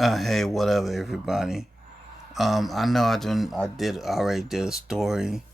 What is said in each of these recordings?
Hey, whatever, everybody. I know already did a story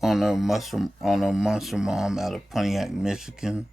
on a mushroom mom out of Pontiac, Michigan.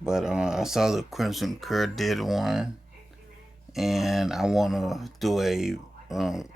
But I saw the Crimson Curd did one, and I want to do a um,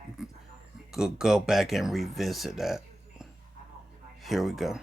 go back and revisit that. Here we go.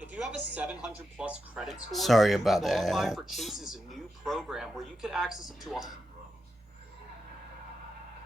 If you have a 700 plus credit score, sorry about that. Qualify for Chase's new program where you could access up to a.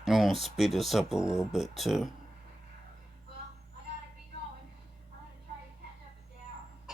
I want to speed this up a little bit too.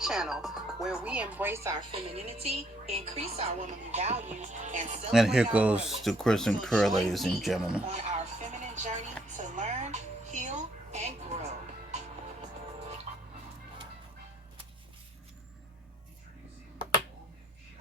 Channel where we embrace our femininity, increase our womanly values, and celebrate. And here goes to Chris and Kerr, ladies and gentlemen. On our feminine journey to learn, heal, and grow.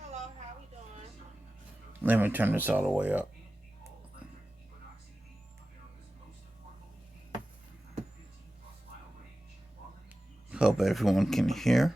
Hello, how we doing? Let me turn this all the way up. Hope everyone can hear.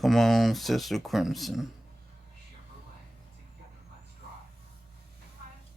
Come on, Sister Crimson.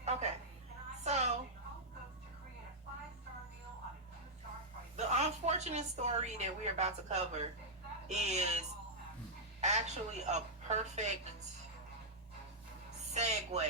Okay, so the unfortunate story that we're about to cover is actually a perfect segue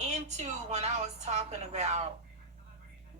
into when I was talking about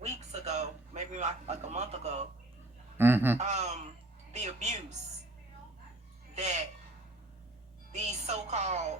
weeks ago, maybe like a month ago, the abuse that these so-called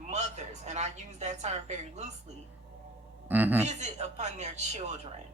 mothers, and I use that term very loosely, visit upon their children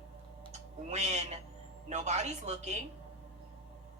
when nobody's looking.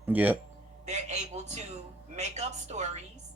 Yep. They're able to make up stories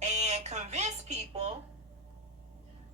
and convince people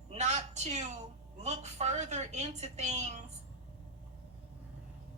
not to look further into things,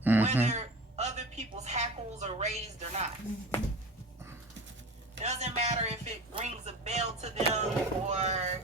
whether other people's hackles are raised or not. Doesn't matter if it rings a bell to them or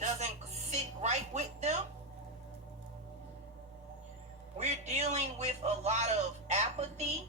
doesn't sit right with them. We're dealing with a lot of apathy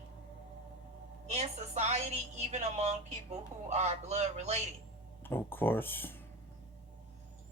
in society, even among people who are blood related. Of course.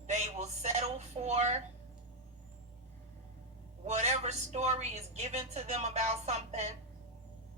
They will settle for whatever story is given to them about something.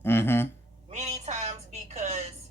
Many times because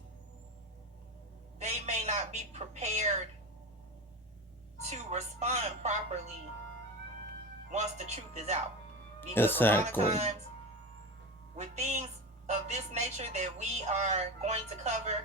they may not be prepared to respond properly once the truth is out. Because exactly. A lot of times with things of this nature that we are going to cover,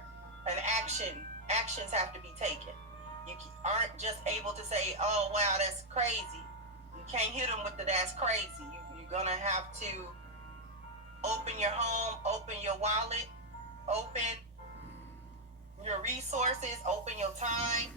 actions have to be taken. You aren't just able to say, oh, wow, that's crazy. You can't hit them with the that's crazy. You're going to have to open your home, open your wallet, open your resources, open your time.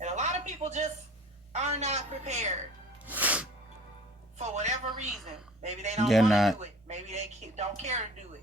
And a lot of people just are not prepared for whatever reason. Maybe they don't want to do it. Maybe they don't care to do it.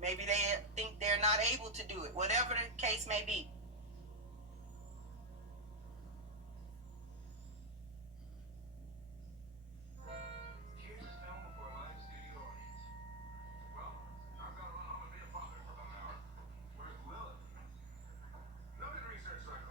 Maybe they think they're not able to do it. Whatever the case may be.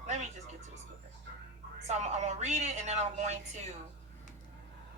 Let me just get to the script. So I'm going to read it and then I'm going to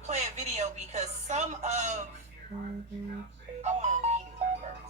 play a video because some of... I want to read it first.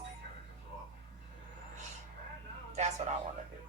That's what I want to do.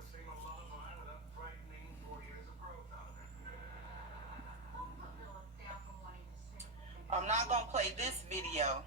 I'm not going to play this video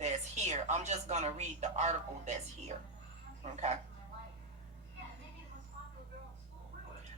that's here. I'm just going to read the article that's here. Okay?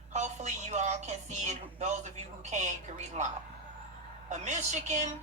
Hopefully you all can see it. Those of you who can read along. A Michigan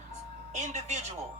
individual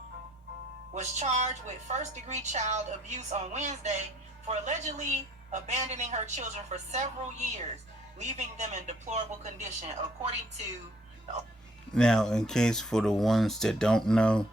was charged with first-degree child abuse on Wednesday for allegedly abandoning her children for several years, leaving them in deplorable condition, according to... Now, in case for the ones that don't know,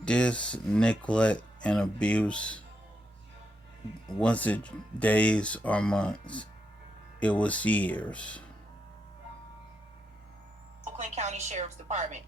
this neglect and abuse wasn't days or months. It was years. Oakland County Sheriff's Department.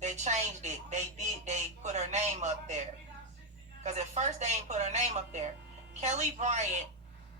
They changed it. They put her name up there. Because at first they ain't put her name up there. Kelly Bryant,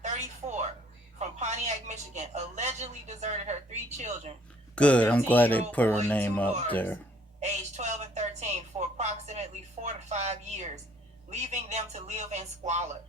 34, from Pontiac, Michigan, allegedly deserted her 3 children. Good. I'm glad they put her name up there. Aged 12 and 13, for approximately 4 to 5 years, leaving them to live in squalor.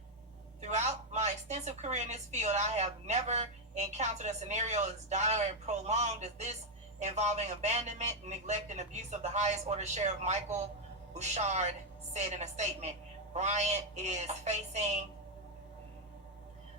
Throughout my extensive career in this field, I have never encountered a scenario as dire and prolonged as this, involving abandonment, neglect, and abuse of the highest order. Sheriff Michael Bouchard said in a statement. Bryant is facing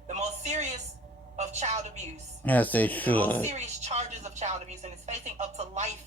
the most serious of child abuse. Yes, they should. The most serious charges of child abuse, and is facing up to life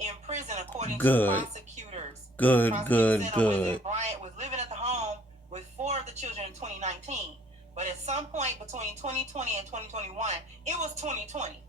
in prison, according to prosecutors. Good. Bryant was living at the home with 4 of the children in 2019, but at some point between 2020 and 2021, it was 2020.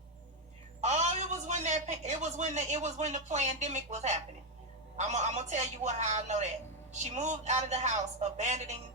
It was when the pandemic was happening. I'm gonna tell you how I know that. She moved out of the house, abandoning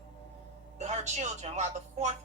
her children, while the 4th,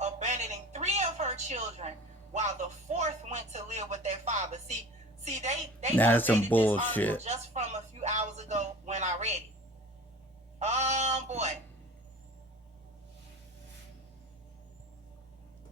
abandoning 3 of her children, while the 4th went to live with their father. See, they that's some bullshit. Just from a few hours ago when I read it. Boy.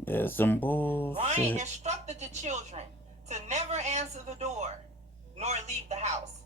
That's some bullshit. Bryant instructed the children to never answer the door nor leave the house.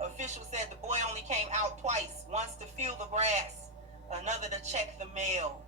Officials said the boy only came out twice, once to feel the grass, another to check the mail.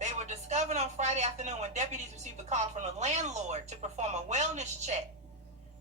They were discovered on Friday afternoon when deputies received a call from the landlord to perform a wellness check.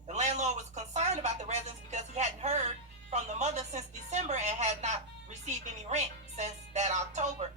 The landlord was concerned about the residents because he hadn't heard from the mother since December and had not received any rent since that October.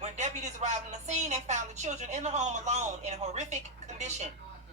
When deputies arrived on the scene, they found the children in the home alone in horrific condition.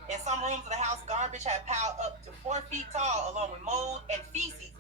In some rooms of the house, garbage had piled up to 4 feet tall, along with mold and feces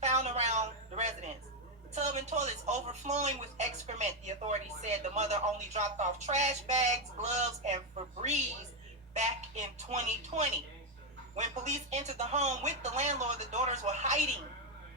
found around the residence. The tub and toilets overflowing with excrement, the authorities said. The mother only dropped off trash bags, gloves, and Febreze back in 2020. When police entered the home with the landlord, the daughters were hiding,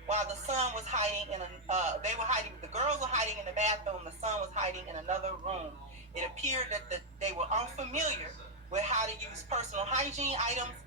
while the son was hiding in the girls were hiding in the bathroom, the son was hiding in another room. It appeared that they were unfamiliar with how to use personal hygiene items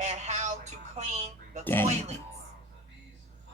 and how to clean the toilets.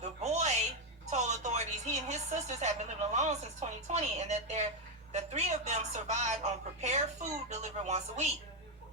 The boy told authorities he and his sisters had been living alone since 2020, and that the 3 of them survived on prepared food delivered once a week.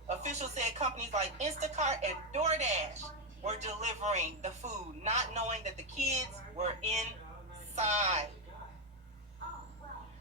Officials said companies like Instacart and DoorDash were delivering the food, not knowing that the kids were inside.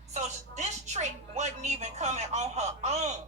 So this trick wasn't even coming on her own.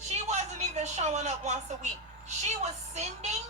She wasn't even showing up once a week. She was sending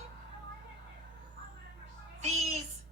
these...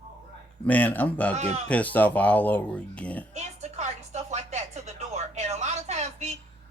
Man, I'm about to get pissed off all over again. Instacart and stuff like that to the door. And a lot of times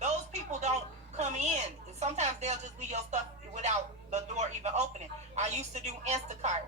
those people don't come in. Sometimes they'll just leave your stuff without the door even opening. I used to do Instacart.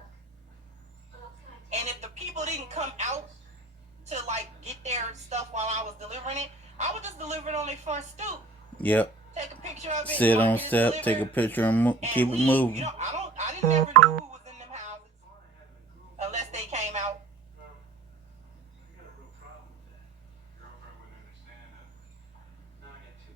And if the people didn't come out to get their stuff while I was delivering it, I would just deliver it on their front stoop. Yep. Take a picture of it. Sit on step, take a picture, and keep it moving. I didn't never know who was in them houses unless they came out.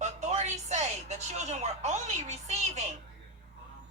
Authorities say the children were only receiving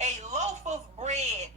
a loaf of bread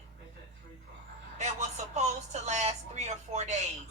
that was supposed to last 3 or 4 days.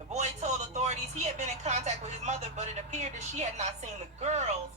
The boy told authorities he had been in contact with his mother, but it appeared that she had not seen the girls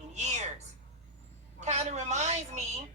in years. Kind of reminds me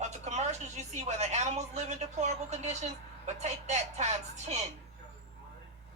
of the commercials you see where the animals live in deplorable conditions, but take that times 10.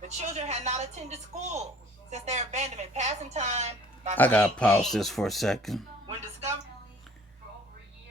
The children had not attended school since their abandonment, passing time. I gotta pause this for a second.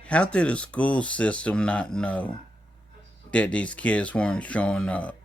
How did the school system not know that these kids weren't showing up?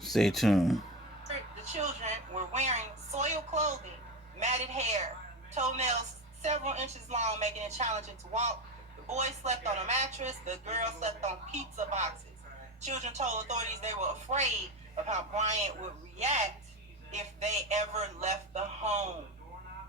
Stay tuned. The children were wearing soiled clothing, matted hair, toenails several inches long, making it challenging to walk. The boy slept on a mattress. The girl slept on pizza boxes. Children told authorities they were afraid of how Bryant would react if they ever left the home.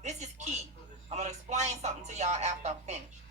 This is key. I'm going to explain something to y'all after I'm finished.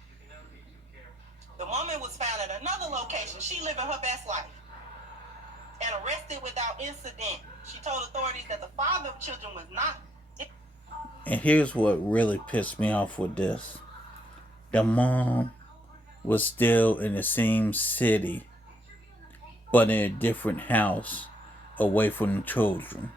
The woman was found at another location. She living her best life and arrested without incident. She told authorities that the father of children was not. And here's what really pissed me off with this. The mom was still in the same city, but in a different house, away from the children.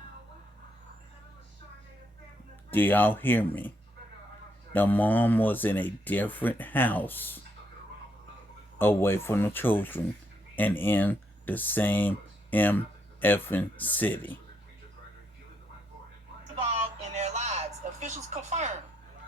Do y'all hear me? The mom was in a different house, away from the children, and in the same effing city. Involved in their lives. Officials confirmed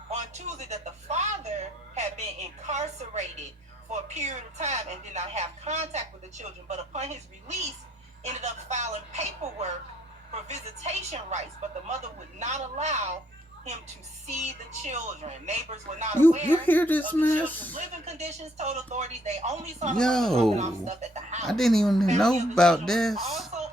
on Tuesday that the father had been incarcerated for a period of time and did not have contact with the children, but upon his release, ended up filing paperwork for visitation rights, but the mother would not allow him to see the children. Neighbors were not aware You hear this of the mess? children's living conditions. Told authorities they only saw the mother dropping off stuff at the house. I didn't even know about this. Also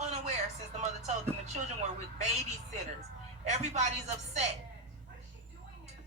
unaware, since the mother told them the children were with babysitters. Everybody's upset.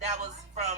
That was from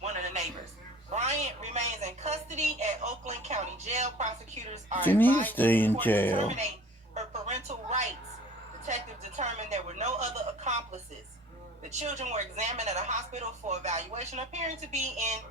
one of the neighbors. Bryant remains in custody at Oakland County Jail. Prosecutors are advised to terminate her parental rights. Detectives determined there were no other accomplices. The children were examined at a hospital for evaluation, appearing to be in,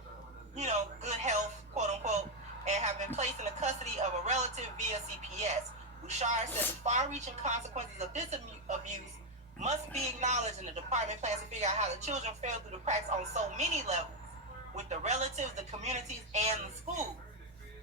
good health, quote unquote, and have been placed in the custody of a relative via CPS. Bouchard says far-reaching consequences of this abuse must be acknowledged, and the department plans to figure out how the children fell through the cracks on so many levels, with the relatives, the communities, and the school.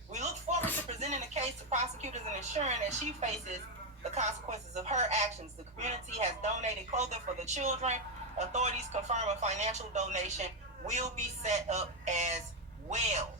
We look forward to presenting the case to prosecutors and ensuring that she faces the consequences of her actions. The community has donated clothing for the children. Authorities confirm a financial donation will be set up as well.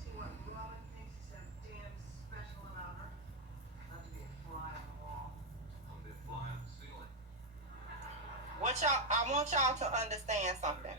I want y'all to understand something.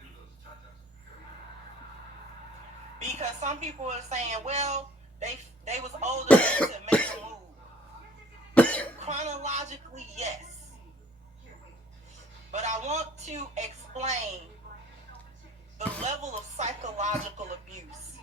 Because some people are saying, well, they was old enough to make a move. Chronologically, yes. But I want to explain the level of psychological abuse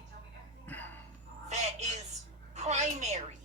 that is primary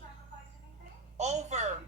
over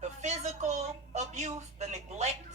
the physical abuse, the neglect,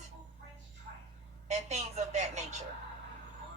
and things of that nature.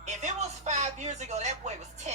If it was 5 years ago, that boy was 10.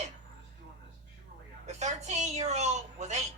The 13-year-old was 8.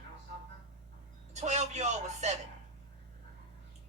The 12-year-old was 7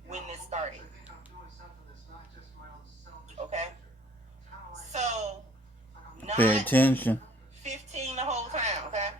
when this started. Okay? So, not pay attention. 15 the whole time, okay?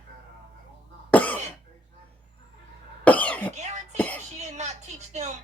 10. I guarantee you she did not teach them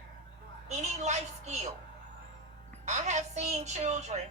any life skill. I have seen children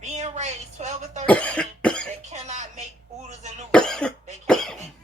being raised 12 or 13 that cannot make oodles and noodles. They can't.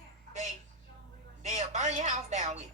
They'll burn your house down with.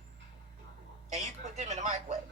And you put them in the microwave.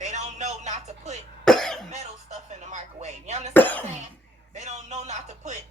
They don't know not to put metal stuff in the microwave. You understand what I'm saying? They don't know not to put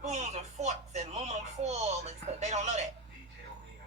spoons and forks and aluminum foil and stuff. They don't know that.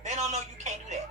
They don't know you can't do that.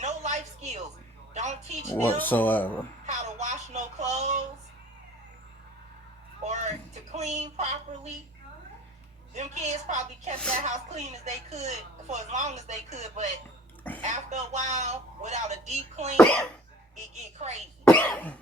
No life skills. Don't teach them whatsoever how to wash no clothes or to clean properly. Them kids probably kept that house clean as they could for as long as they could, but after a while, without a deep clean, it get crazy. Then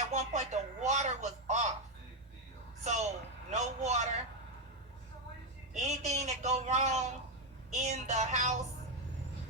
at one point the water was off. So no water. Anything that go wrong in the house,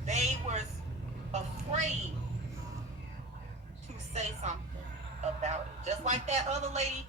they was afraid to say something about it. Just like that other lady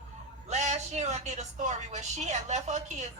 last year, I did a story where she had left her kids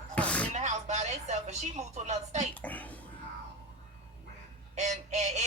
in the house by themselves and she moved to another state. And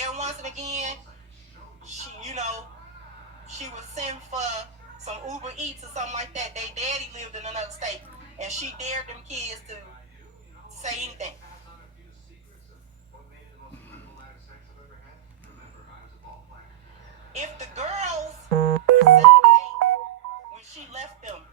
every once and again, she would send for some Uber Eats or something like that. They daddy lived in another state, and she dared them kids to say anything. If the girls were 7 and 8 when she left them,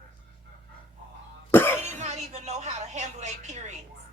they did not even know how to handle their periods.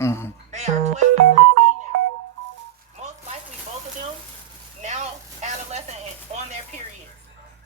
Mm-hmm. They are 12 and 13 now. Most likely both of them now adolescent and on their periods.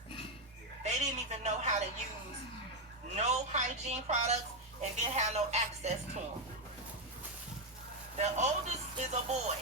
They didn't even know how to use no hygiene products and didn't have no access to them. The oldest is a boy.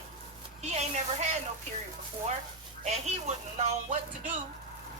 He ain't never had no period before, and he wouldn't know what to do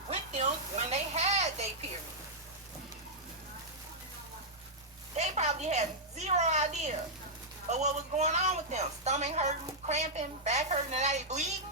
with them when they had their period. probably had zero idea of what was going on with them. Stomach hurting, cramping, back hurting, and now they bleeding.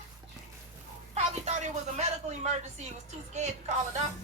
Probably thought it was a medical emergency. He was too scared to call a doctor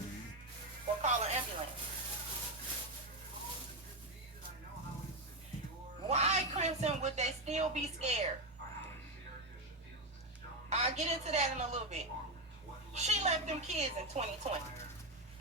or call an ambulance. Why, Crimson, would they still be scared? I'll get into that in a little bit. She left them kids in 2020.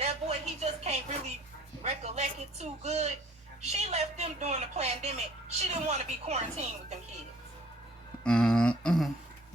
That boy, he just can't really recollect it too good. She left them during the pandemic. She didn't want to be quarantined with them kids.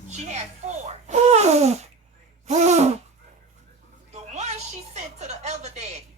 She had 4. The one she sent to the other daddy.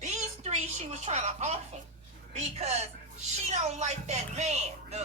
These 3 she was trying to off him because she don't like that man, the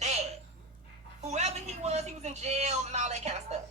dad. Whoever he was in jail and all that kind of stuff.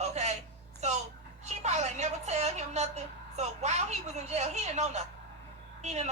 Okay? So she probably never tell him nothing. So while he was in jail, he didn't know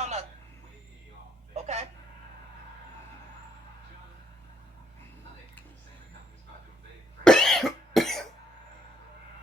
nothing. Okay?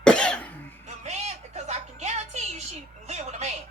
The man, because I can guarantee you she lived with a man.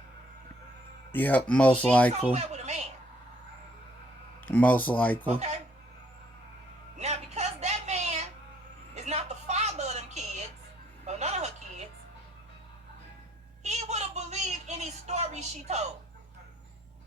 Yep, most likely. Somewhere with a man. Most likely. Okay? Now, because that man is not the father of them kids, or none of her kids, he would have believed any story she told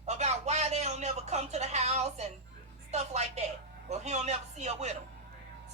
about why they don't never come to the house and stuff like that. Or he don't never see her with them.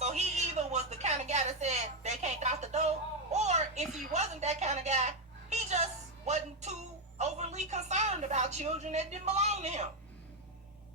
So he either was the kind of guy that said they can't out the door, or if he wasn't that kind of guy, he just wasn't too overly concerned about children that didn't belong to him.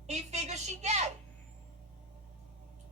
He figured she got it.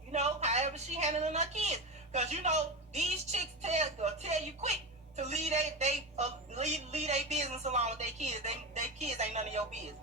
You know, however she handling her kids. Because, you know, these chicks tell you quick to leave they business along with their kids. They kids ain't none of your business.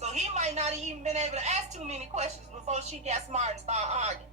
So he might not have even been able to ask too many questions before she got smart and started arguing.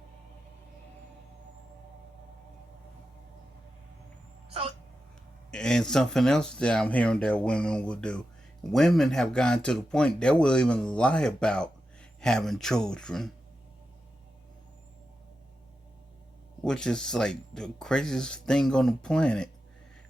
So, and something else that I'm hearing that women will do. Women have gotten to the point they will even lie about having children. Which is like the craziest thing on the planet.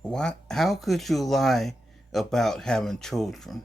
Why? How could you lie about having children?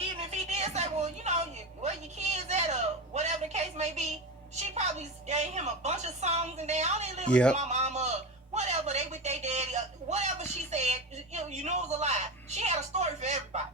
Even if he did say, well, you know, where your kids at, or whatever the case may be, she probably gave him a bunch of songs and they all they live with my mama, whatever, they with their daddy, whatever she said, you know it was a lie. She had a story for everybody.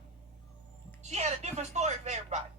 She had a different story for everybody.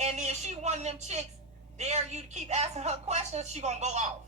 And then she one of them chicks, dare you to keep asking her questions, she gonna go off.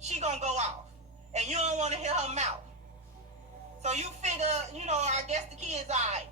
She gonna go off. And you don't want to hear her mouth. So you figure, you know, I guess the kid's alright.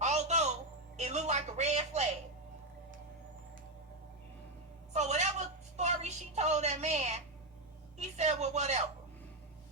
Although, it looked like a red flag. So whatever story she told that man, he said, well, whatever.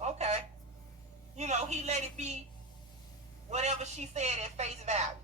Okay. You know, he let it be whatever she said at face value.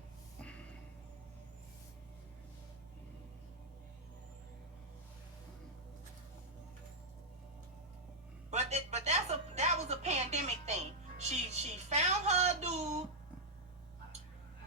But that was a pandemic thing. She found her dude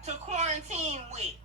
to quarantine with,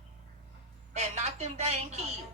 and not them dang kids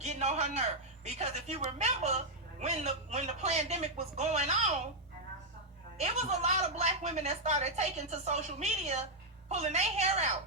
getting on her nerve. Because if you remember, when the pandemic was going on, it was a lot of black women that started taking to social media, pulling their hair out,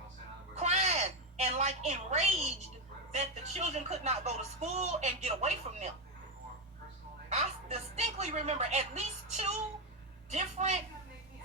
crying, and like enraged that the children could not go to school and get away from them. I distinctly remember at least 2 different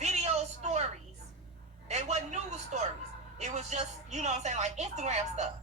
video stories. They wasn't news stories. It was just, you know what I'm saying, like Instagram stuff.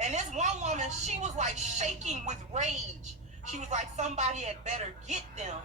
And this one woman, she was like shaking with rage. She was like, somebody had better get them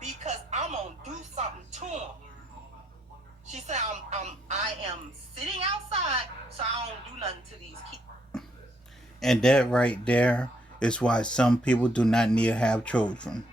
because I'm going to do something to them. She said, I am sitting outside, so I don't do nothing to these kids. And that right there is why some people do not need to have children.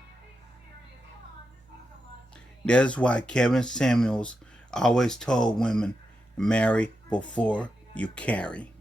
That's why Kevin Samuels always told women, marry before you carry.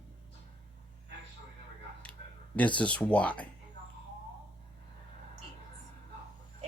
This is why.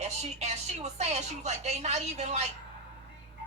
And she was saying, she was like, they not even like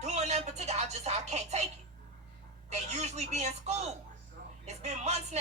doing that particular. I can't take it. They usually be in school. It's been months now.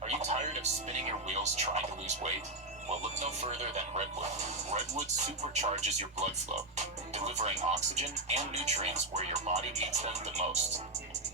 Are you tired of spinning your wheels trying to lose weight? Well, look no further than Redwood. Redwood supercharges your blood flow, delivering oxygen and nutrients where your body needs them the most.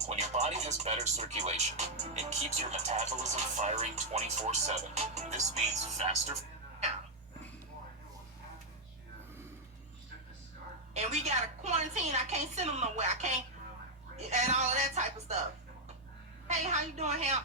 When your body has better circulation, it keeps your metabolism firing 24/7. This means faster. And we got a quarantine. I can't send them nowhere. I can't, and all of that type of stuff. Hey, how you doing, Ham?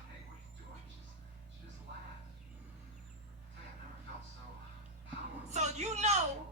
So you know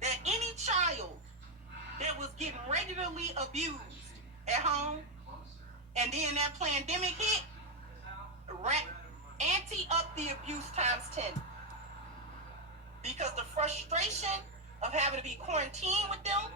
that any child that was getting regularly abused at home, and then that pandemic hit, ante up the abuse times 10. Because the frustration of having to be quarantined with them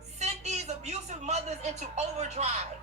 sent these abusive mothers into overdrive.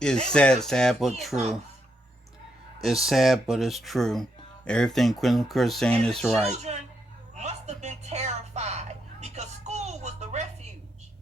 It's sad, but true. It's sad, but it's true. Everything Quentin Chris saying is right. The children must have been terrified because school was the refuge.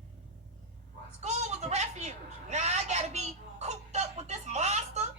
School was the refuge. Now I gotta be cooped up with this monster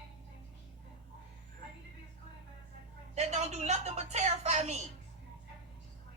that don't do nothing but terrify me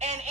and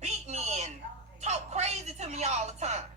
beat me and talk crazy to me all the time.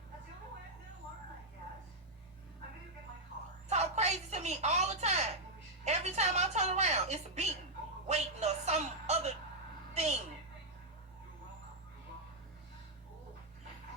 Talk crazy to me all the time. Every time I turn around, it's a beating, waiting, or some other thing.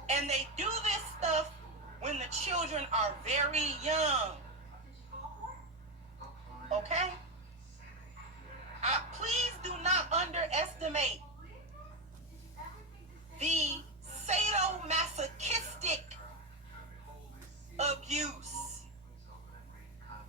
And they do this stuff when the children are very young. Okay? Please do not underestimate the sadomasochistic abuse,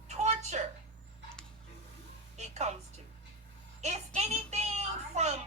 torture it comes to. It's anything from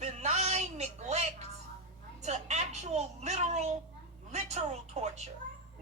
benign neglect to actual literal torture.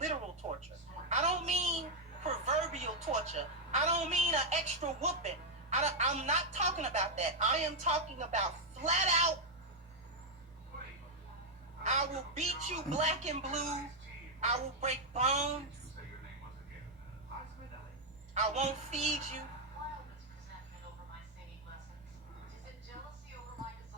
Literal torture. I don't mean proverbial torture. I don't mean an extra whooping. I'm not talking about that. I am talking about flat out, I will beat you black and blue. I will break bones. I won't feed you.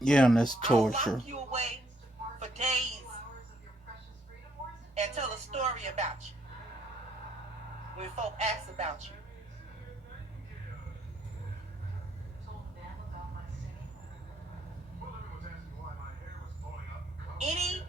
Yeah, and that's torture. I'll lock you away for days and tell a story about you when folk ask about you. Any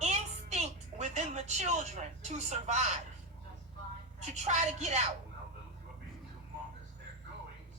instinct within the children to survive, to try to get out,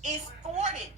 is thwarted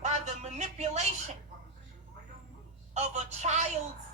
by the manipulation of a child's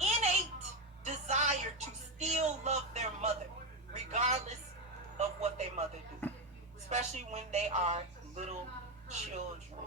innate desire to still love their mother, regardless of what their mother do, especially when they are little children.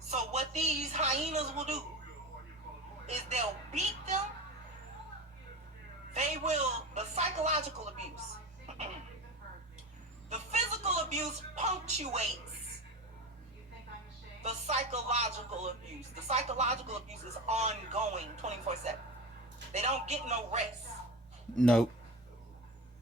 So what these hyenas will do is they'll beat them. They will, the psychological abuse. The physical abuse punctuates the psychological abuse. The psychological abuse is ongoing 24/7. They don't get no rest. Nope.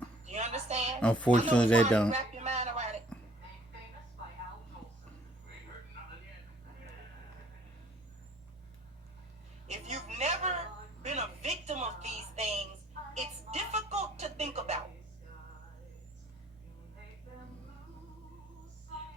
Do you understand? Unfortunately, they don't. Wrap your mind around it. If you've never been a victim of these things, it's difficult to think about.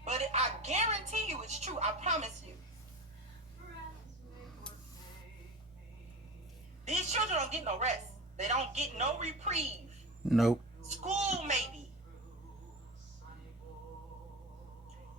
But I guarantee you it's true. I promise you. These children don't get no rest. They don't get no reprieve. Nope. School, maybe.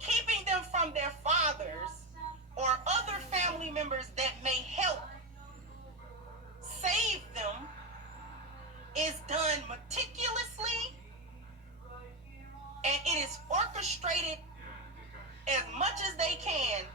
Keeping them from their fathers or other family members that may help save them is done meticulously, and it is orchestrated as much as they can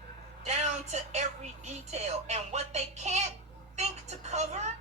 down to every detail. And what they can't think to cover,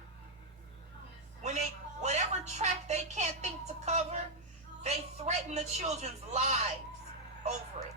whatever track they can't think to cover, they threaten the children's lives over it.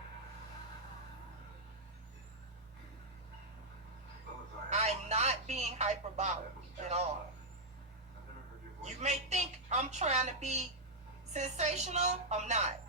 I'm not being hyperbolic at all. You may think I'm trying to be sensational? I'm not.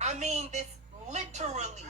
I mean this literally.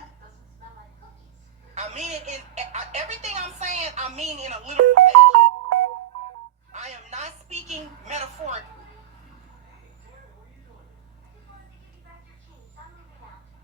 I mean it in everything I'm saying. I mean in a literal fashion. I am not speaking metaphorically.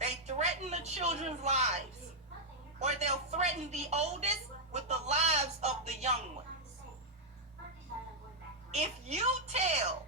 They threaten the children's lives, or they'll threaten the oldest with the lives of the young ones. If you tell,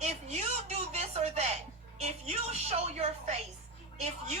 if you do this or that, if you show your face, if you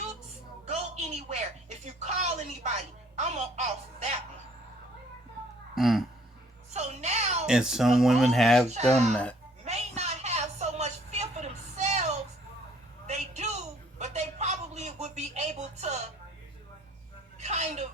go anywhere, if you call anybody, I'm gonna off that one. So now, and some women have done that. May not have so much fear for themselves. They do, but they probably would be able to kind of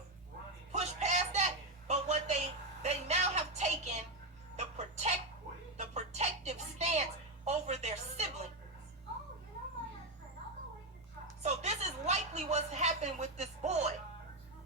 push past that. But what they now have taken the protective stance over their siblings. So this is likely what's happened with this boy.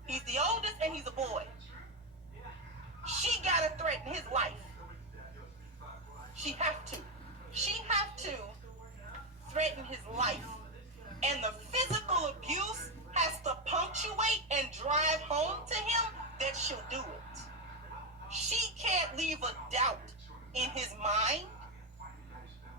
He's the oldest and he's a boy. She gotta threaten his life. She have to. She have to threaten his life. And the physical abuse has to punctuate and drive home to him that she'll do it. She can't leave a doubt in his mind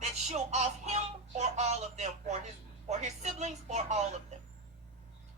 that she'll off him or all of them, or his siblings or all of them.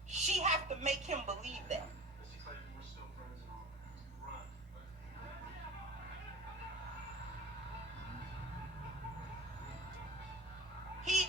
She have to make him believe that. He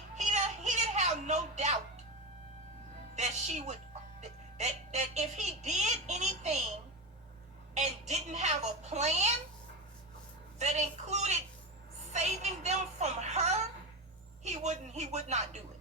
didn't have no doubt that she would that if he did anything and didn't have a plan that included saving them from her, he would not do it.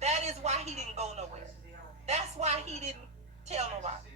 That is why he didn't go nowhere. That's why he didn't tell nobody.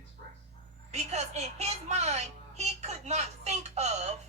Because in his mind, he could not think of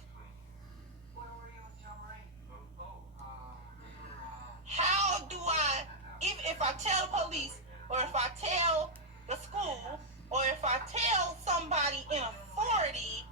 how do I, if I tell the police, or if I tell the school, or if I tell somebody in authority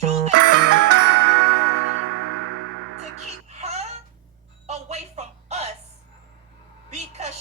to keep her away from us, because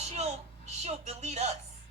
she'll delete us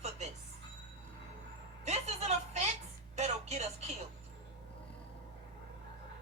for this. This is an offense that'll get us killed.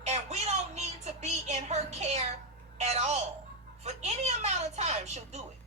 And we don't need to be in her care at all. For any amount of time, she'll do it.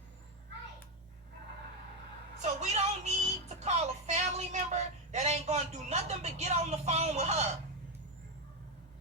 So we don't need to call a family member that ain't going to do nothing but get on the phone with her.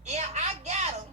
Yeah, I got him.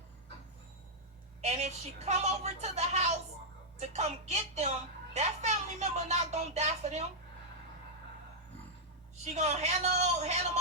And if she come over to the house to come get them, that family member not going to die for them. She going to hand them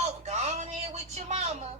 over. Go on in with your mama.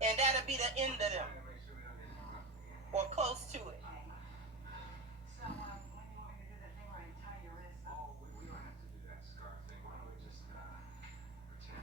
And that'll be the end of them. Or close to it.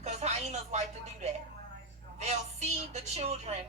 Because hyenas like to do that. They'll see the children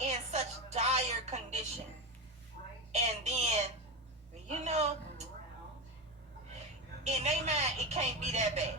in such dire condition. And then, in their mind, it can't be that bad.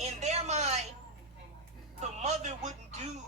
In their mind, the mother wouldn't do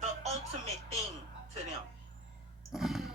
the ultimate thing to them.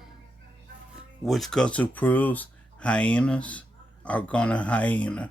Which goes to proves hyenas are gonna hyena.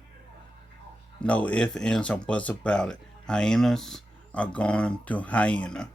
No ifs, ands, or buts about it. Hyenas are going to hyena.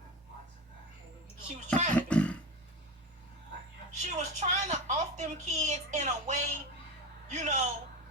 She was trying to do it. She was trying to off them kids in a way,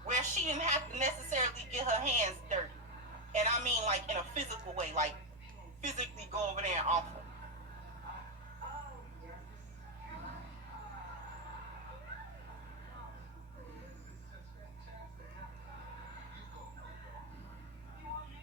where she didn't have to necessarily get her hands dirty. And I mean like in a physical way, like physically go over there and off them.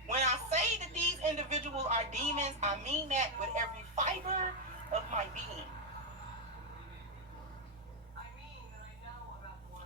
When I say that these individuals are demons, I mean that with every fiber of my being.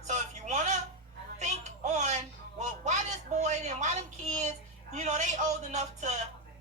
So if you want to think on, well, why this boy and why them kids, they old enough to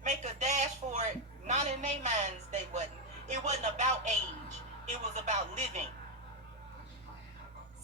make a dash for it, not in their minds they wasn't. It wasn't about age. It was about living.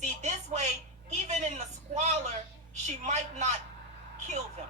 See, this way, even in the squalor, she might not kill them.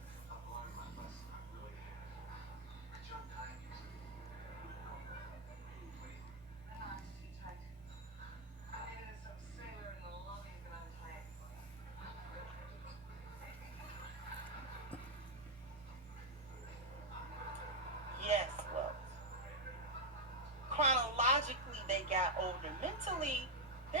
they got older. Mentally, they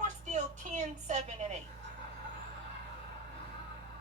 were still 10, 7, and 8.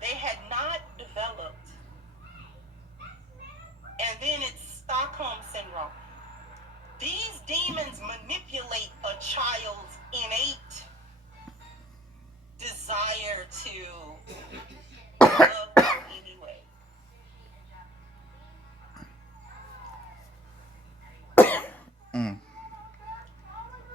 They had not developed. And then it's Stockholm Syndrome. These demons manipulate a child's innate desire to love them anyway.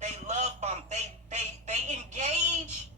They love bomb. They engage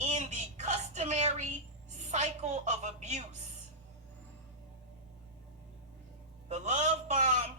in the customary cycle of abuse. The love bomb,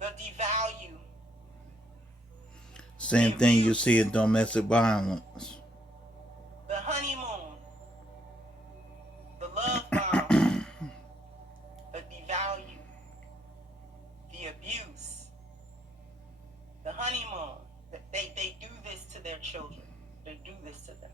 the devalue. Same thing you see in domestic violence. The honeymoon, the love bomb, the devalue, the abuse, the honeymoon. They do this to their children. They do this to them.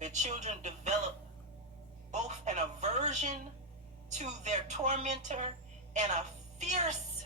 The children develop both an aversion to their tormentor and a fierce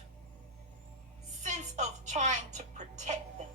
sense of trying to protect them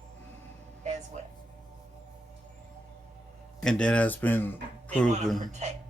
as well. And that has been proven. They want to protect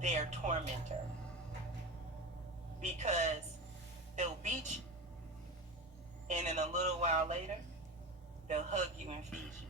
their tormentor because they'll beat you, and then a little while later, they'll hug you and feed you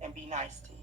and be nice to you.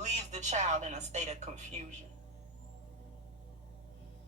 Leaves the child in a state of confusion.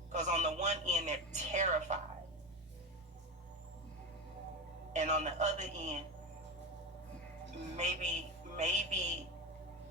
Because on the one end, they're terrified. And on the other end, maybe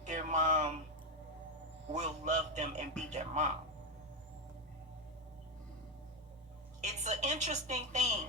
their mom will love them and be their mom. It's an interesting thing.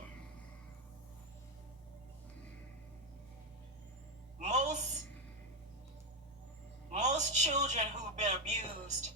Most children who've been abused,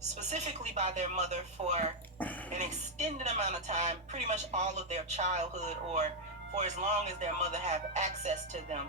specifically by their mother for an extended amount of time, pretty much all of their childhood or for as long as their mother have access to them,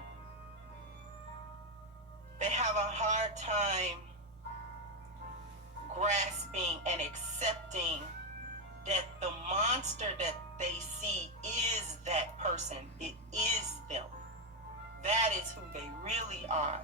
they have a hard time grasping and accepting that the monster that they see is that person. It is them. That is who they really are.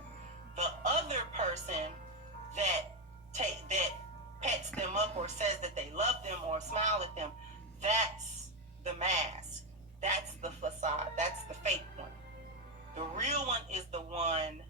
The other person that pets them up or says that they love them or smile at them, that's the mask. That's the facade. That's the fake one. The real one is the one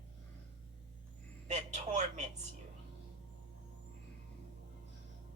that torments you,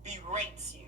berates you,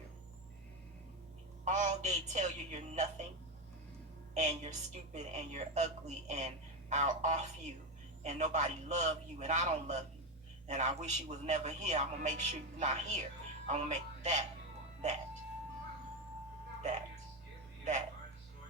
all day tell you you're nothing and you're stupid and you're ugly and I'll off you and nobody love you and I don't love you and I wish you was never here. I'm gonna make sure you're not here. I'm gonna make that.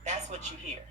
That's what you hear.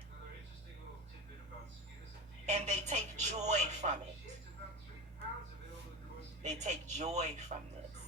And they take joy from it. They take joy from this.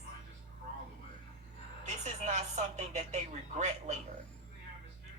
This is not something that they regret later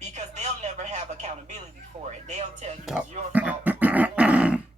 because they'll never have accountability for it. They'll tell you it's your fault or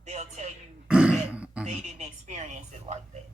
they'll tell you that they didn't experience it like that.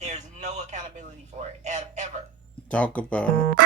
There's no accountability for it ever. Talk about it.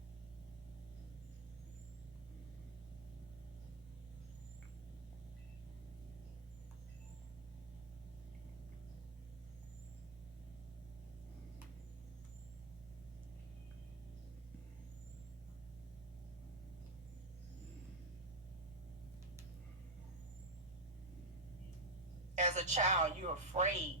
As a child, you're afraid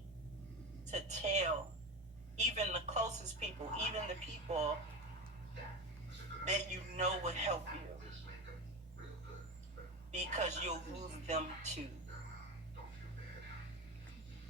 to tell even the closest people, even the people that you know would help you, because you'll lose them too.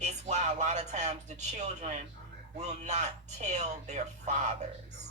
It's why a lot of times the children will not tell their fathers.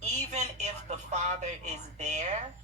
Even if the father is there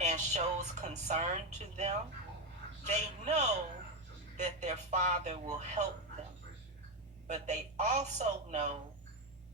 and shows concern to them, they know that their father will help them. But they also know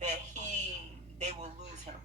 that they will lose him.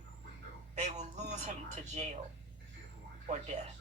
They will lose him to jail or death.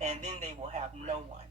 and then they will have no one.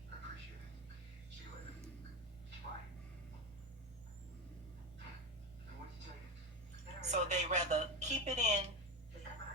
So they rather keep it in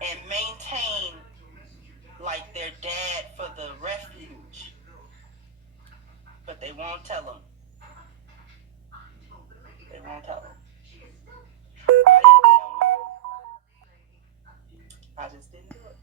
and maintain like their dad for the refuge, but they won't tell them. They won't tell them. I just didn't do it.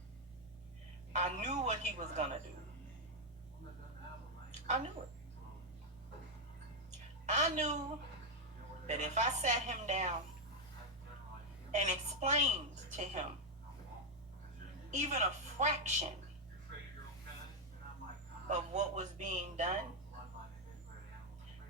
I knew what he was gonna do. I knew it. I knew that if I sat him down and explained to him even a fraction of what was being done,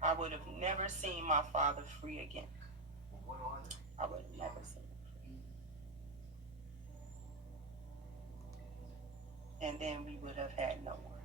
I would have never seen my father free again. I would have never seen him free. And then we would have had no one.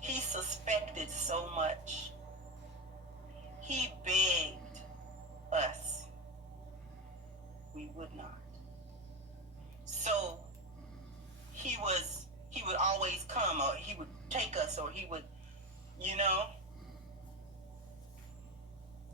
He suspected so much. He begged us. We would not. So he would always come, or he would take us, or he would,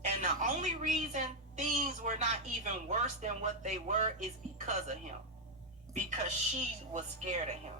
And the only reason things were not even worse than what they were is because of him. Because she was scared of him.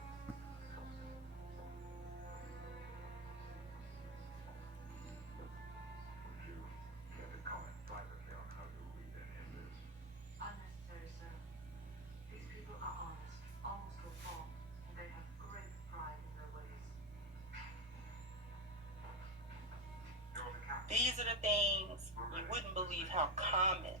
These are the things you wouldn't believe how common.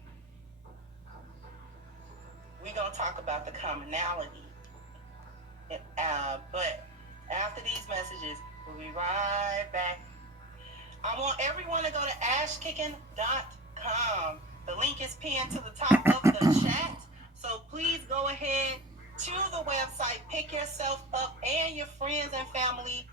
We're going to talk about the commonality. But after these messages, we'll be right back. I want everyone to go to ashkicking.com. The link is pinned to the top of the chat. So please go ahead to the website, pick yourself up and your friends and family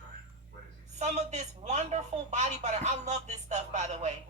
some of this wonderful body butter. I love this stuff, by the way.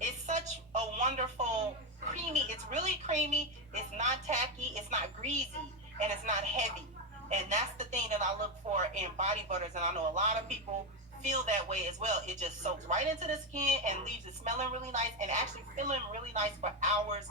It's such a wonderful creamy. It's really creamy. It's not tacky. It's not greasy, and it's not heavy. And that's the thing that I look for in body butters. And I know a lot of people feel that way as well. It just soaks right into the skin and leaves it smelling really nice and actually feeling really nice for hours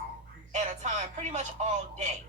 at a time, pretty much all day.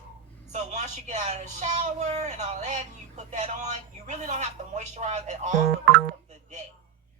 So once you get out of the shower and all that, and you put that on, you really don't have to moisturize at all the rest of the day.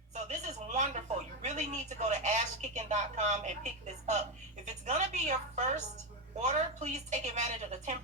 So this is wonderful. You really need to go to ashkicking.com and pick this up. If it's going to be your first order, please take advantage of the 10%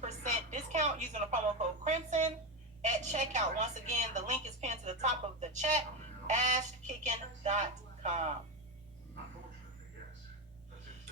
discount using the promo code Crimson at checkout. Once again, the link is pinned to the top of the chat, ashkicking.com.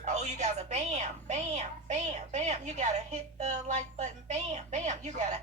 Oh, you guys are bam, bam, bam, bam. You gotta hit the like button, bam, bam. You gotta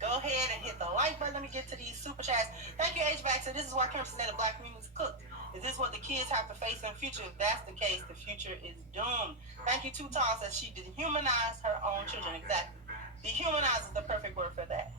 go ahead and hit the like button. Let me get to these super chats. Thank you, HVAC. So this is why Crimson said the black community is cooked. Is this what the kids have to face in the future? If that's the case, the future is doomed. Thank you, Too Tall says she dehumanized her own children. Exactly. Dehumanize is the perfect word for that.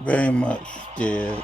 Very much did.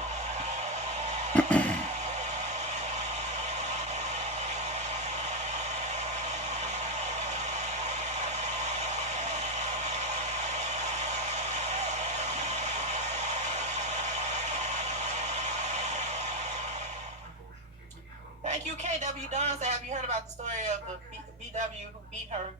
Thank you, KW Dunn. Have you heard about the story of the BW who beat her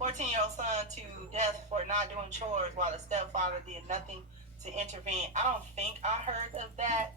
14-year-old son to death for not doing chores while the stepfather did nothing to intervene? I don't think I heard of that.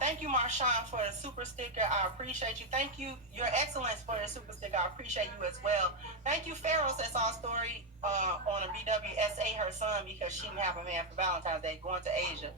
Thank you, Marshawn, for the super sticker. I appreciate you. Thank you, Your Excellence, for the super sticker. I appreciate you as well. Thank you, Pharaoh, that saw a story on a BWSA, her son, because she didn't have a man for Valentine's Day, going to Asia.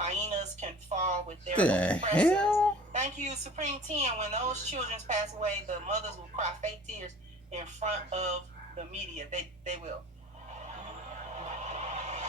Hyenas can fall with their oppressors. Thank you, Supreme 10. When those children pass away, the mothers will cry fake tears in front of the media. They will.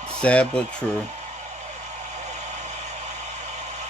Sad but true.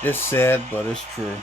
It's sad, but it's true.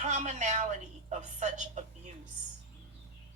commonality of such abuse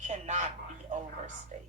cannot be overstated.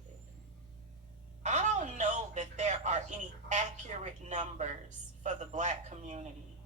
I don't know that there are any accurate numbers for the Black community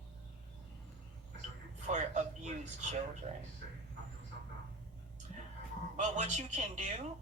for abused children. But what you can do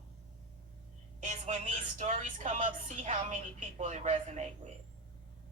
is when these stories come up, see how many people it resonate with.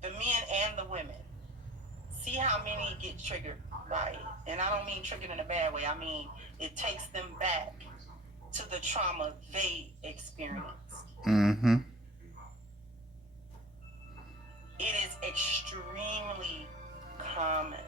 The men and the women. See how many get triggered by it. And I don't mean triggered in a bad way. I mean, it takes them back to the trauma they experienced. Mm-hmm. It is extremely common.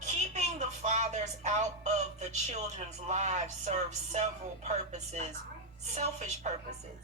Keeping the fathers out of the children's lives serves several purposes, selfish purposes.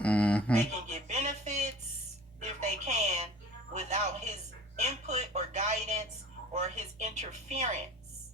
Mm-hmm. They can get benefits if they can without his input or guidance or his interference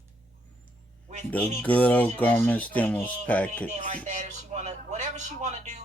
with The any good old decision government that she's stimulus making, package. anything like that. If she whatever she wanna do,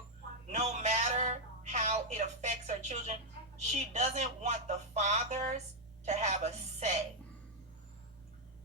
no matter how it affects her children, she doesn't want the fathers to have a say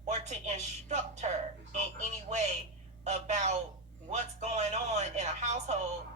or to instruct her in any way about what's going on in a household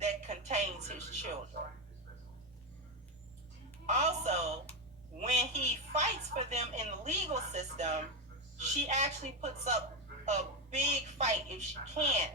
that contains his children. Also, when he fights for them in the legal system, she actually puts up a big fight, if she can,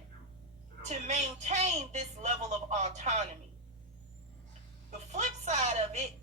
to maintain this level of autonomy. The flip side of it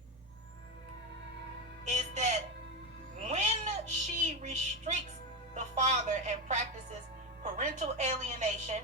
is that when she restricts the father and practices parental alienation,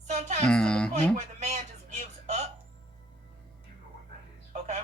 sometimes to the point where the man just gives up, okay?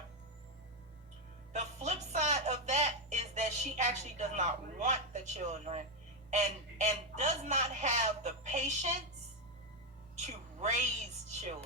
The flip side of that is that she actually does not want the children and does not have the patience to raise children.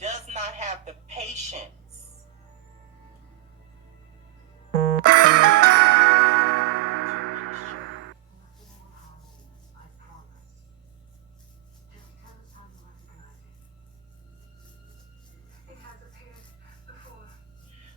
Does not have the patience.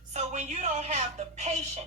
So when you don't have the patience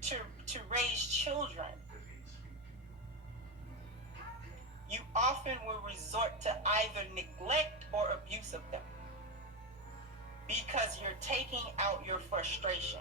to raise children, you often will resort to either neglect or abuse of them because you're taking out your frustration.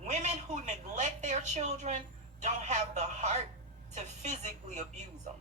Women who neglect their children don't have the heart to physically abuse them,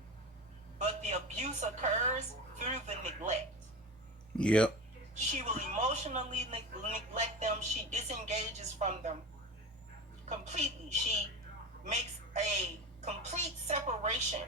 but the abuse occurs through the neglect. Yep. She will emotionally neglect them. She disengages from them completely. She makes a complete separation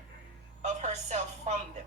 of herself from them.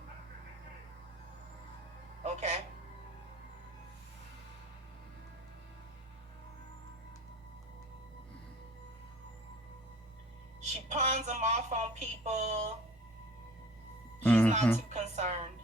Okay? She pawns them off on people. She's not too concerned.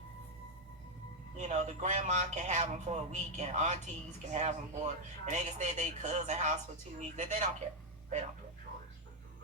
You know, the grandma can have them for a week and aunties can have them for, and they can stay at their cousin's house for 2 weeks. They don't care. They don't care.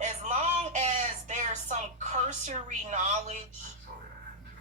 As long as there's some cursory knowledge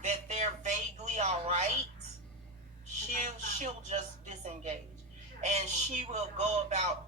that they're vaguely all right, she'll just disengage. And she will go about,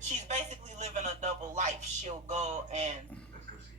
she's basically living a double life. She'll go and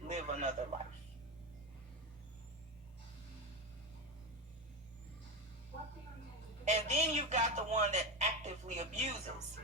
live another life. And then you've got the one that actively abuses,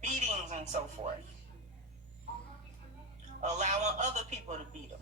beatings and so forth, allowing other people to beat them,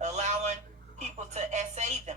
allowing people to SA them.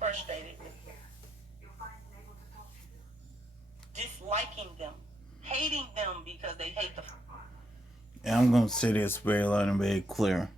Frustrated with them, disliking them, hating them because they hate the. I'm going to say this very loud and very clear.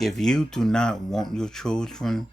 If you do not want your children,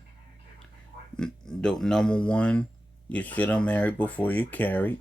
number one, you should have married before you carried.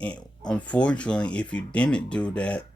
And unfortunately, if you didn't do that,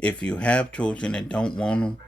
if you have children and don't want them,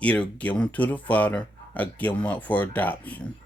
either give them to the father or give them up for adoption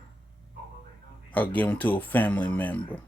or give them to a family member.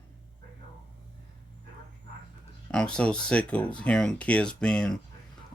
I'm so sick of hearing kids being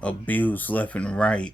abused left and right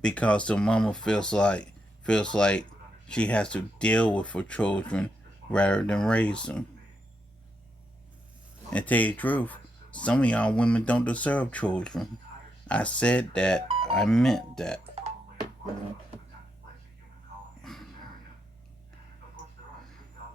because the mama feels like she has to deal with her children rather than raise them. And tell you the truth, some of y'all women don't deserve children. I said that. I meant that.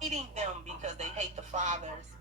Hating them because they hate the fathers,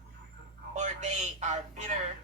or they are bitter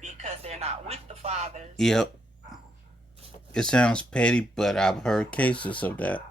because they're not with the fathers. Yep. It sounds petty, but I've heard cases of that.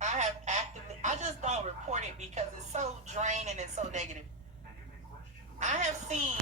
I just don't report it because it's so draining and so negative. I have seen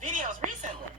videos recently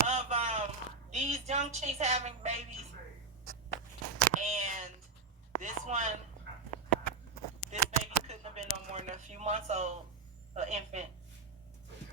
of these young chicks having babies, and this baby couldn't have been no more than a few months old, an infant,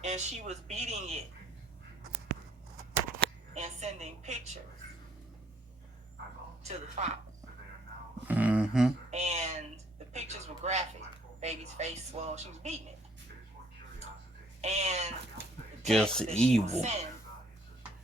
and she was beating it and sending pictures to the father. Mm-hmm. And the pictures were graphic. Baby's face swole. She was beating it. And Just evil.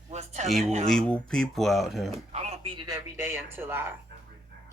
Was telling him, evil people out here. I'm gonna beat it every day until I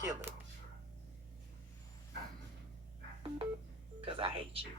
kill it. Because I hate you.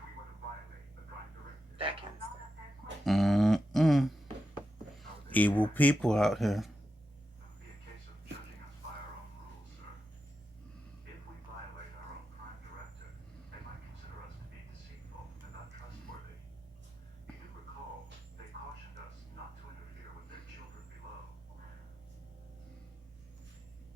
That kind of stuff. Mm-mm. Evil people out here.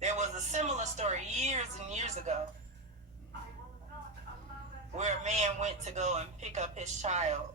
There was a similar story years and years ago where a man went to go and pick up his child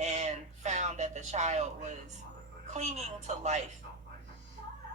and found that the child was clinging to life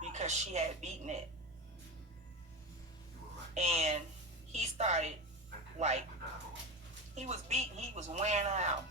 because she had beaten it. And he started, like, he was beaten, he was wearing her out.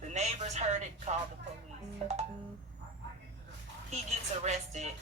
The neighbors heard it, called the police. He gets arrested,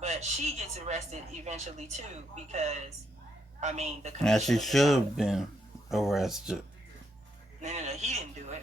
but she gets arrested eventually too because, I mean, the Now condition she of the should child. have been arrested. No, he didn't do it.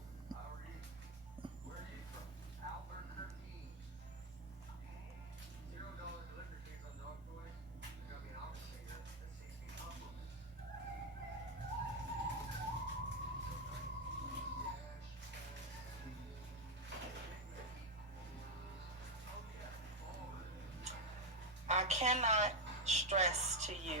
I cannot stress to you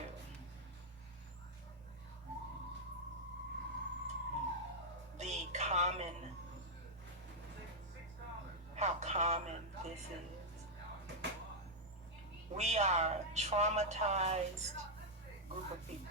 how common this is. We are a traumatized group of people.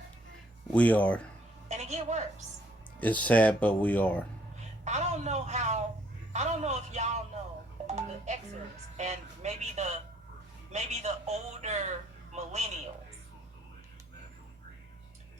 We are. And it get worse. It's sad, but we are. I don't know if y'all know the Xers and maybe the older millennials.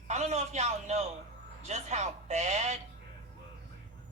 I don't know if y'all know just how bad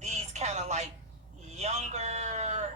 these kind of like younger,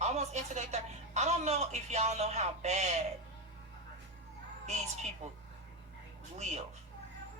almost into their 30s. I don't know if y'all know how bad these people live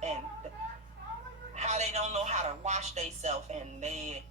and how they don't know how to wash themselves and they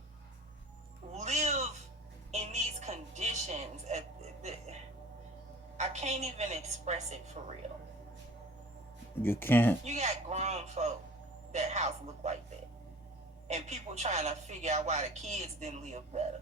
live in these conditions. I can't even express it for real. You can't. You got grown folk that house look like that. And people trying to figure out why the kids didn't live better.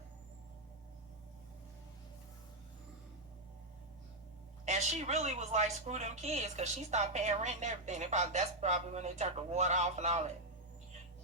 And she really was like, screw them kids, because she stopped paying rent and everything. That's probably when they turned the water off and all that.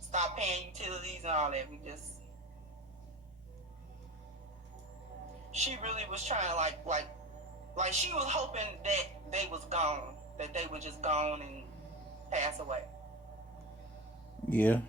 Stop paying utilities and all that. She really was trying to like she was hoping that they was gone, that they were just gone and pass away. Yeah.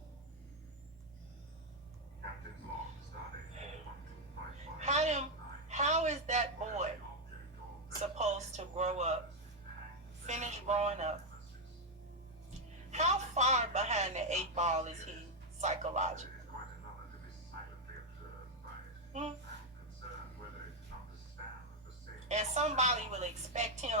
somebody will expect him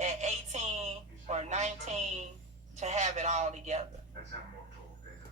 at 18 or 19 to have it all together. Let's have more talk later.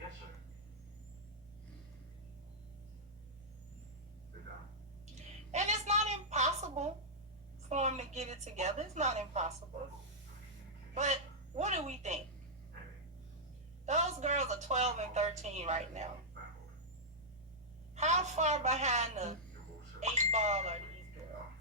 Yes, sir. Sit down. And it's not impossible for him to get it together. It's not impossible. But what do we think? Those girls are 12 and 13 right now. How far behind the 8 ball are these girls?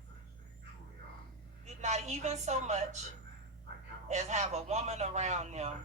Did not even so much as have a woman around them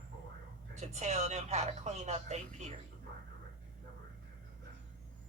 to tell them how to clean up their period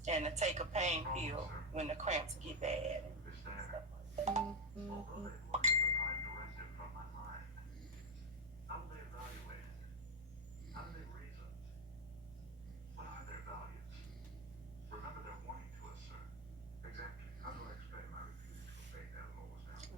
and to take a pain pill when the cramps get bad.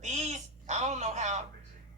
These, I don't know how,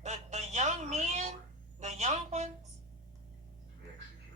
the young men, the young ones,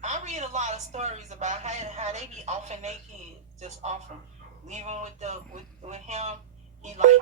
I read a lot of stories about how they be offing their kids, just off them, leaving with him. He like 20 years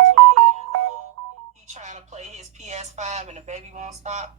old. He trying to play his PS5 and the baby won't stop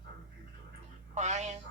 crying.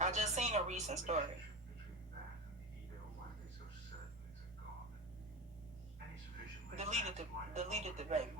I just seen a recent story. Deleted the baby.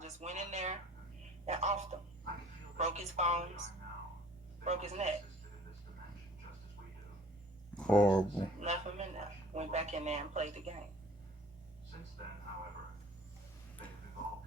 Just went in there and offed him. Broke his bones. Broke his neck. Horrible. Left him in there. Went back in there and played the game. Since then, however, they've evolved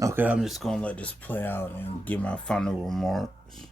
considerably. Okay, I'm just gonna let this play out and give my final remarks.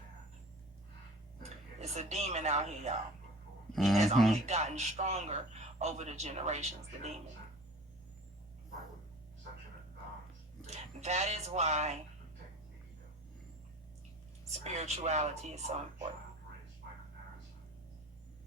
It's a demon out here, y'all. It has only gotten stronger over the generations, the demon. That is why spirituality is so important.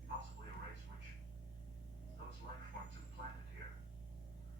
Possibly a race which those life forms have planted here,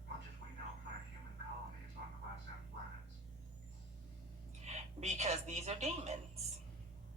much as we now plant human colonies on Class F planets. Because these are demons.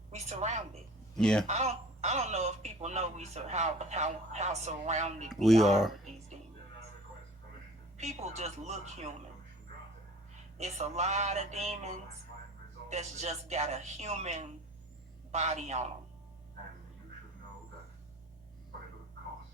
We surrounded. Yeah. I don't know if people know how surrounded We are are. with these demons. People just look human. It's a lot of demons that's just got a human body on them. And you should know that whatever the cost,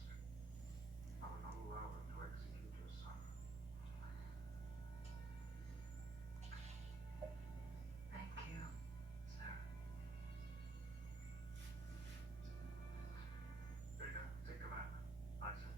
I will not allow them to execute your son. Thank you, sir. Data, take command. I said.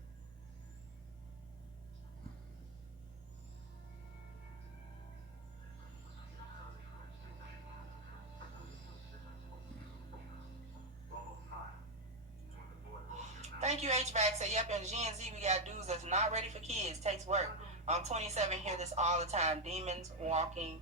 Thank you, HVAC. So, yep, in Gen Z, we got dudes that's not ready for kids. Takes work. I'm 27, hear this all the time. Demons walking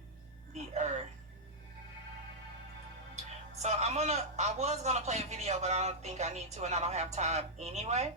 the earth. So, I was gonna play a video, but I don't think I need to, and I don't have time anyway.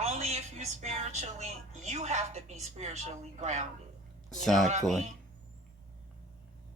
Only if you have to be spiritually grounded. Exactly.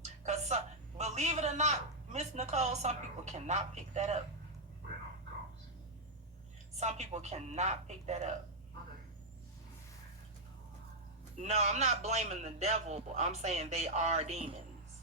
Because believe it or not, Miss Nicole, some people cannot pick that up. Some people cannot pick that up. No, I'm not blaming the devil. I'm saying they are demons.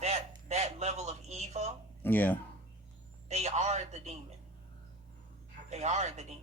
That level of evil. Yeah. They are the demon. They are the demon.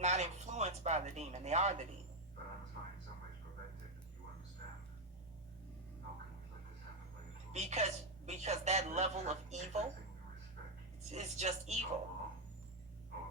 Not influenced by the demon. They are the demon. But I must not in some ways prevent it. You understand? How can we let this happen later? Because that level of evil is just evil.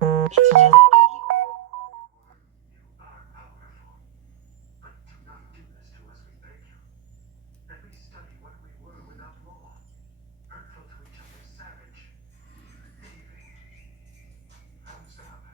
It's just evil. You are powerful. But do not do this to us, we beg you. Let me study what we were without law. Hurtful to each other, savage. Thieving. I understand.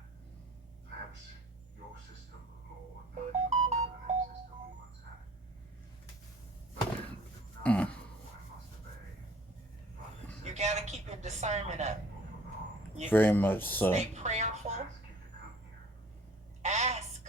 Perhaps your system of law is better than any system we once had. But if we do not follow, I must obey. You gotta keep your discernment up. Very much so. Stay prayerful. Ask.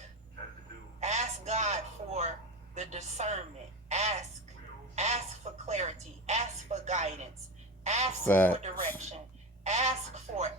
God for the discernment. Ask for clarity. Ask for guidance. Ask for direction. Ask for it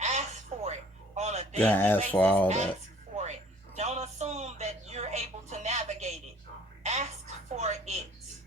on a daily basis. For all ask that. for it. Don't assume that you're able to navigate it. Ask for it.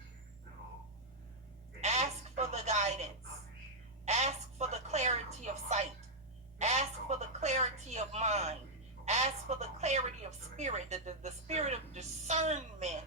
Ask for the guidance. Ask for the clarity of sight. Ask for the clarity of mind. Ask for the clarity of spirit. The spirit of discernment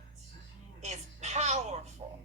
is powerful.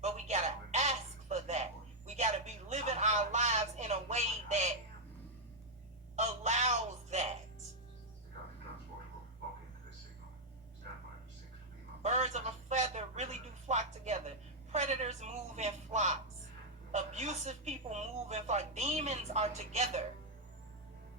But we got to ask for that. We got to be living our lives in a way that allows that. Birds of a feather really do flock together. Predators move in flocks. Abusive people move in flocks. Demons are together.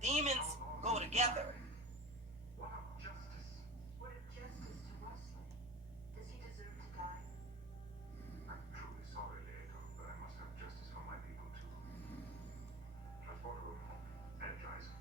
Demons go together. What if justice to Russell? Does he deserve to die? I'm truly sorry, Leato, but I must have justice for my people too. Transportable, energized.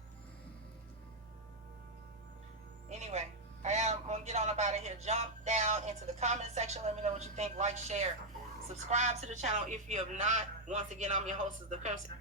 Anyway, I'm gonna get on up out of here. Jump down into the comment section. Let me know what you think. Like, share, subscribe to the channel if you have not. Once again, I'm your host, the Crimson.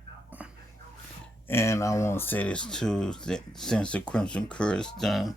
And I want to say this too, that since the Crimson Curse is done,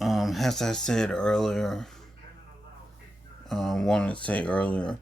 as I said earlier, wanted to say earlier,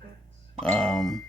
a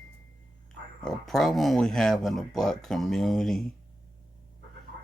problem we have in the black community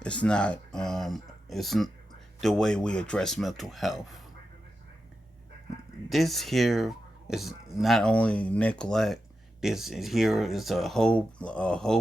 is not, it's the way we address mental health. This here is not only neglect. This here is a whole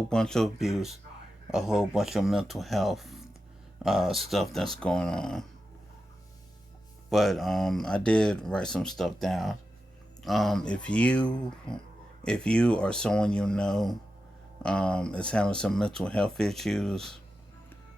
bunch of abuse, a whole bunch of mental health stuff that's going on. But I did write some stuff down. If you or someone you know is having some mental health issues,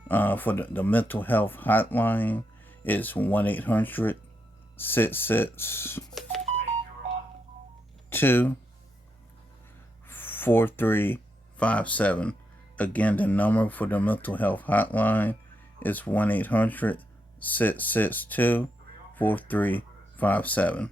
for the mental health hotline is 1-800-662-4357. Again, the number for the mental health hotline is 1-800-662-4357.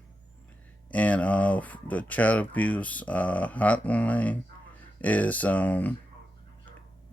And the child abuse hotline is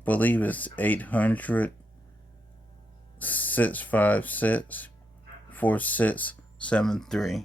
believe it's 800-656-4673.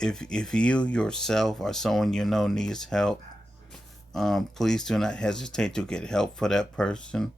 If you yourself or someone you know needs help, please do not hesitate to get help for that person.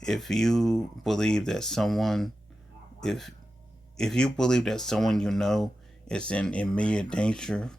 If you believe that someone if you believe that someone you know is in immediate danger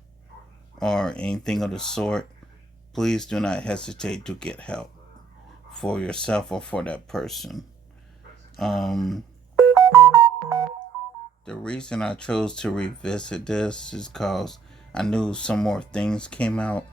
or anything of the sort, please do not hesitate to get help for yourself or for that person. The reason I chose to revisit this is because I knew some more things came out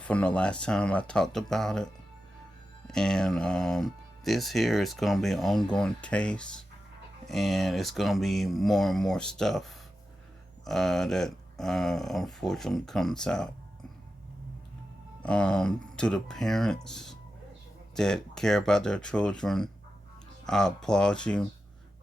from the last time I talked about it. And this here is going to be an ongoing case. And it's going to be more and more stuff that unfortunately comes out. To the parents that care about their children, I applaud you.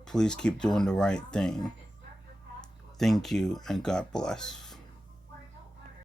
Please keep doing the right thing. Thank you, and God bless.